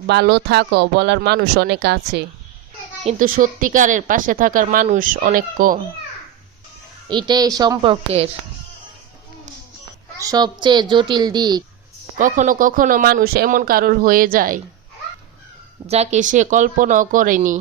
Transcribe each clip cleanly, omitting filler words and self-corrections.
ভালো থাকো বলার মানুষ অনেক আছে, কিন্তু সত্যিকারের পাশে থাকার মানুষ অনেক কম। এটাই সম্পর্কের সবচেয়ে জটিল দিক। কখনো কখনো মানুষ এমন কারোর হয়ে যায় যাকে সে কল্পনাও করেনি,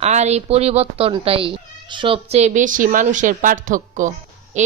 আর এই পরিবর্তনটাই সবচেয়ে বেশি মানুষের পার্থক্য।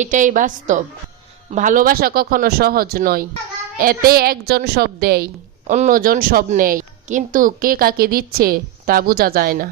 এটাই বাস্তব। ভালোবাসা কখনো সহজ নয়। এতে একজন সব দেয়, অন্যজন সব নেয়, কিন্তু কে কাকে দিচ্ছে তা বোঝা যায় না।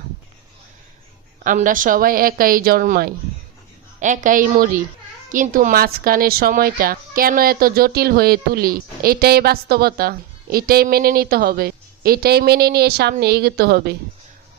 আমরা সবাই একাই জন্মাই, একাই মরি, কিন্তু মাঝখানের সময়টা কেন এত জটিল হয়ে তুলি? এটাই বাস্তবতা। এটাই মেনে নিতে হবে। এটাই মেনে নিয়ে সামনে এগোতে হবে।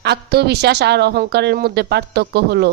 আত্মবিশ্বাস আর অহংকারের মধ্যে পার্থক্য হলো,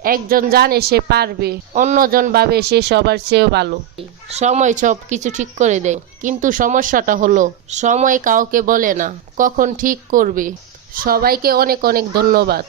একজন জানে সে পারবে, অন্যজন ভাবে সে সবার চেয়েও ভালো। সময় সব কিছু ঠিক করে দেয়, কিন্তু সমস্যাটা হলো সময় কাউকে বলে না কখন ঠিক করবে। সবাইকে অনেক অনেক ধন্যবাদ।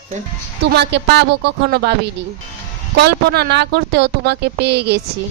তোমাকে পাবো কখনো ভাবিনি, কল্পনা না করতেও তোমাকে পেয়ে গেছি।